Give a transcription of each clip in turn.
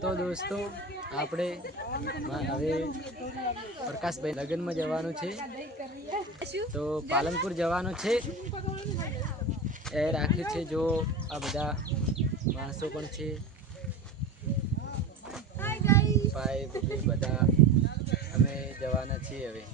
તો દોસ્તો આપણે હવે પ્રકાશભાઈ લગ્નમાં જવાનું છે, તો પાલનપુર જવાનું છે એ રાખ્યું છે. જો આ બધા માણસો પણ છે, ભાઈ બધા અમે જવાના છીએ. હવે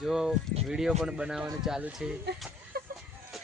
જો વિડીયો પણ બનાવવાનું ચાલુ છે,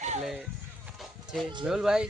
એટલે છે મેહુલભાઈ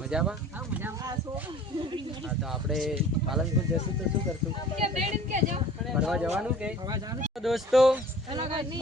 મજામાં. હા, તો આપણે પાલનપુર જશું તો શું કરશું, ફરવા જવાનું કે દોસ્તો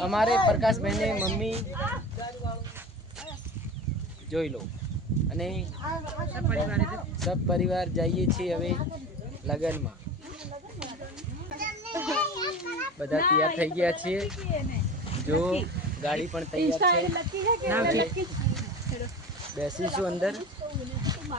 અમારે પ્રકાશભાઈને મમ્મી જોઈ લો અને સબ પરિવાર જઈએ છીએ હવે લગનમાં. બધા તૈયાર થઈ ગયા છીએ, જો ગાડી પણ તૈયાર છે, બેસીશું અંદર.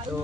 તો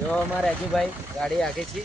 જો અમારે અજુભાઈ ગાડી આખી છે,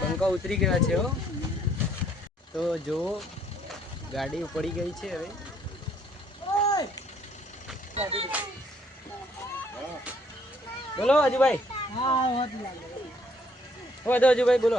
પંખા ઉતરી ગયા છે. તો જો ગાડી ઉપડી ગઈ છે. હવે બોલો અજુભાઈ. અજુભાઈ બોલો.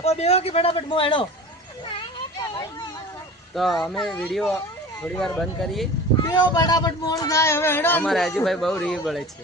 તો અમે વિડીયો થોડી વાર બંધ કરીએ. અમારા અજુભાઈ બહુ રીહ બળે છે.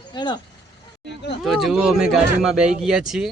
તો જુઓ અમે ગાડીમાં બેસી ગયા છીએ.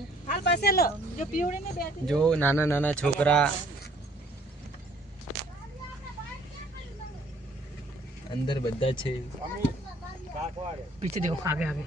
જો નાના નાના છોકરા अंदर બધા છે. पीछे देखो, आगे आगे.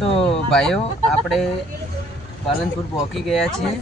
તો ભાઈઓ આપણે પાલનપુર પહોંચી ગયા છીએ.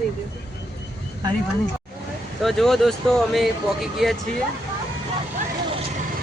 તો જુઓ દોસ્તો અમે પહોંચી ગયા છીએ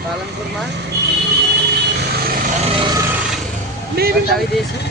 પાલનપુરમાં. અમે બતાવી દઈશું.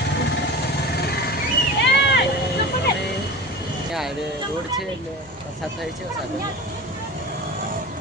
ત્યાં હવે રોડ છે એટલે પસાર થાય છે સાધન,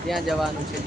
ત્યાં જવાનું છે.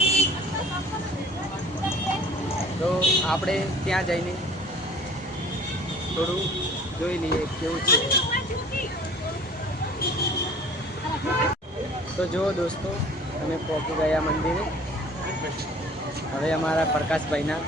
તો આપણે ત્યાં જઈને થોડું જોઈ લઈએ કેવું છે. તો જુઓ દોસ્તો અમે પહોંચી ગયા મંદિરે. હવે અમારા પ્રકાશભાઈના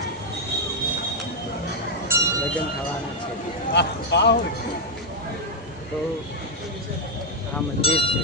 લગ્ન થવાના છે. તો આ મંદિર છે.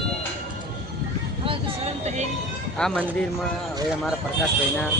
આ મંદિરમાં હવે અમારા પ્રકાશભાઈના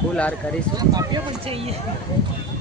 ફૂલ હાર કરીશું.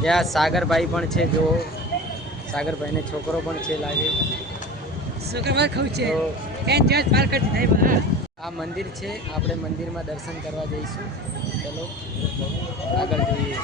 ત્યાં સાગરભાઈ પણ છે. જો સાગરભાઈને છોકરો પણ છે લાગે. આ મંદિર છે, આપણે મંદિરમાં દર્શન કરવા જઈશું. ચલો આગળ જોઈએ.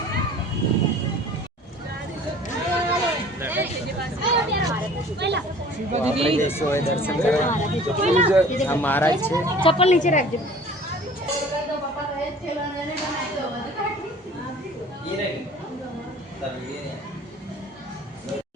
આપણે જઈશું હવે દર્શન કરવા. આ મહારાજ છે. ચપ્પલ નીચે રાખજો.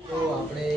તો આપણે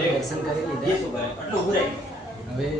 દર્શન કરી લીધા. હવે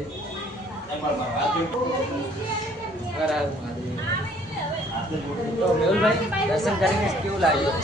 તો મેહુલભાઈ દર્શન કરીને કેવું લાગ્યું?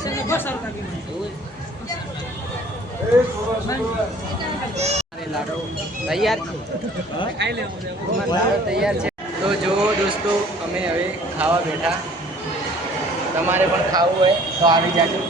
લાડો તૈયાર છે. લાડો તૈયાર છે. તો જુઓ દોસ્તો અમે હવે ખાવા બેઠા. તમારે પણ ખાવું હોય તો આવી જાજો.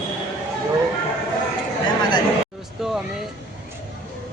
દોસ્તો અમે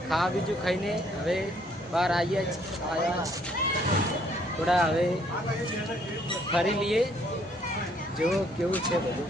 ખાવા બીજું ખાઈને હવે બહાર આવ્યા. થોડા હવે ફરી લઈએ. જો કેવું છે બધું.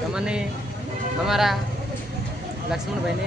તમને અમારા લક્ષ્મણભાઈ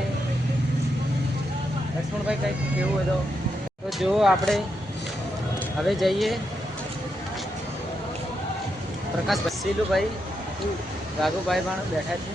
કંઈક કેવું હોય તો જો આપણે હવે જઈએ. પ્રકાશભાઈ, શીલુભાઈ, રાઘુભાઈ પણ બેઠા છે.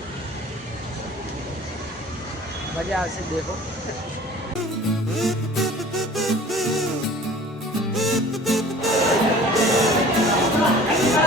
मजा आवશે देखो।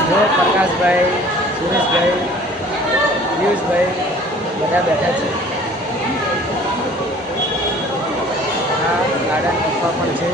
જો પ્રકાશભાઈ, સુરેશભાઈ, પિયુષભાઈ બધા બેઠા છે। આ ગાર્ડન પપ્પા પણ છે।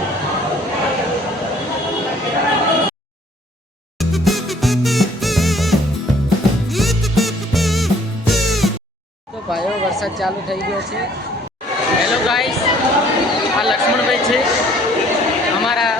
તો ભાઈઓ વરસાદ ચાલુ થઈ ગયો છે। હેલો ગાઈસ, આ લક્ષ્મણભાઈ છે અમારા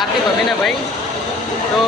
આરતી ભભીના ભાઈ। તો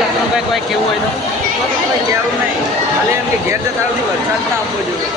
લક્ષ્મણભાઈ કોઈ કેવું હોય તો કોઈ કહેવું નહીં, ખાલી એમ કે ઘેર જતા સુધી વરસાદ ના આપવો જોઈએ।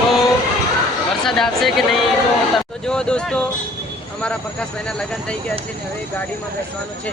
તો વરસાદ આવશે કે નહીં તો જો દોસ્તો અમારા પ્રકાશભાઈના લગ્ન થઈ ગયા છે ને હવે ગાડીમાં બેસવાનું છે।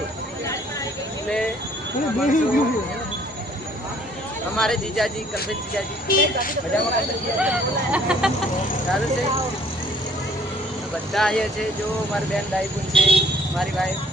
એટલે અમારે જીજાજી કલ્પેશ જીજાજી મજામાં ચાલુ છે। બધા અહીંયા છે। જો મારી બેન ડાઈબુન છે, મારી વાઈફ।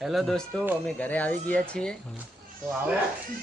હેલો દોસ્તો, અમે ઘરે આવી ગયા છીએ। તો આવો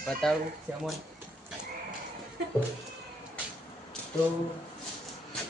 બતાવું કેમન। તો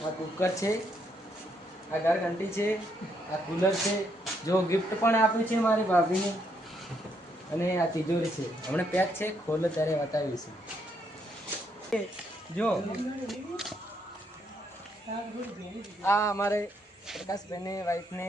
આ કુકર છે, આ ઘર ઘંટી છે, આ કુલર છે। જો ગિફ્ટ પણ આપ્યું છે મારી ભાભીને। અને આ તિજોરી છે, હમણાં પેક છે, ખોલો ત્યારે બતાવીશું। જો આ અમારે પ્રકાશભાઈને વાઈફને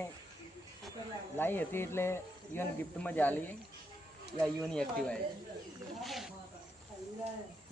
લાવી હતી એટલે ઈવન ગિફ્ટમાં જ આલી। આ ઈવોની એક્ટિવા છે।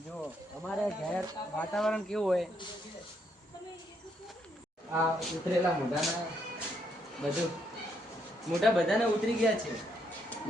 જો અમારે ઘેર વાતાવરણ કેવું હોય, આ ઉતરેલા મોઢાના બધું મોઢા બધાને ઉતરી ગયા છે,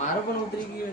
મારો પણ ઉતરી ગયો।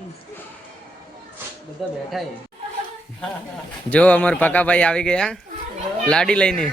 બધા બેઠા છે। જો અમાર પકાભાઈ આવી ગયા લાડી લઈને।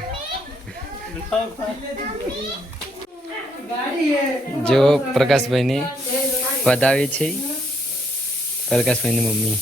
જો પ્રકાશભાઈને વધાવી છે, પ્રકાશભાઈની મમ્મી।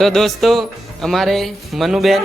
તો દોસ્તો અમારે મનુબેન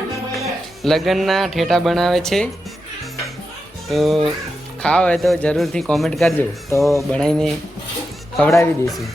લગ્નના ઠેઠા બનાવે છે। તો ખાવ હોય તો જરૂરથી કોમેન્ટ કરજો, તો બનાવીને ખવડાવી દઈશું।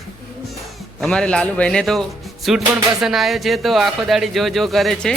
અમારે લાલુભાઈને તો સૂટ પણ પસંદ આવ્યો છે, તો આખો દાડી જો કરે છે।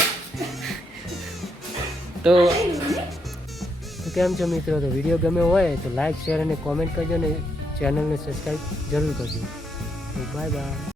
તો કેમ છો મિત્રો? તો વિડીયો ગમે હોય તો લાઈક, શેર અને કોમેન્ટ કરજો ને ચેનલને સબસ્ક્રાઈબ જરૂર કરજો। તો બાય બાય।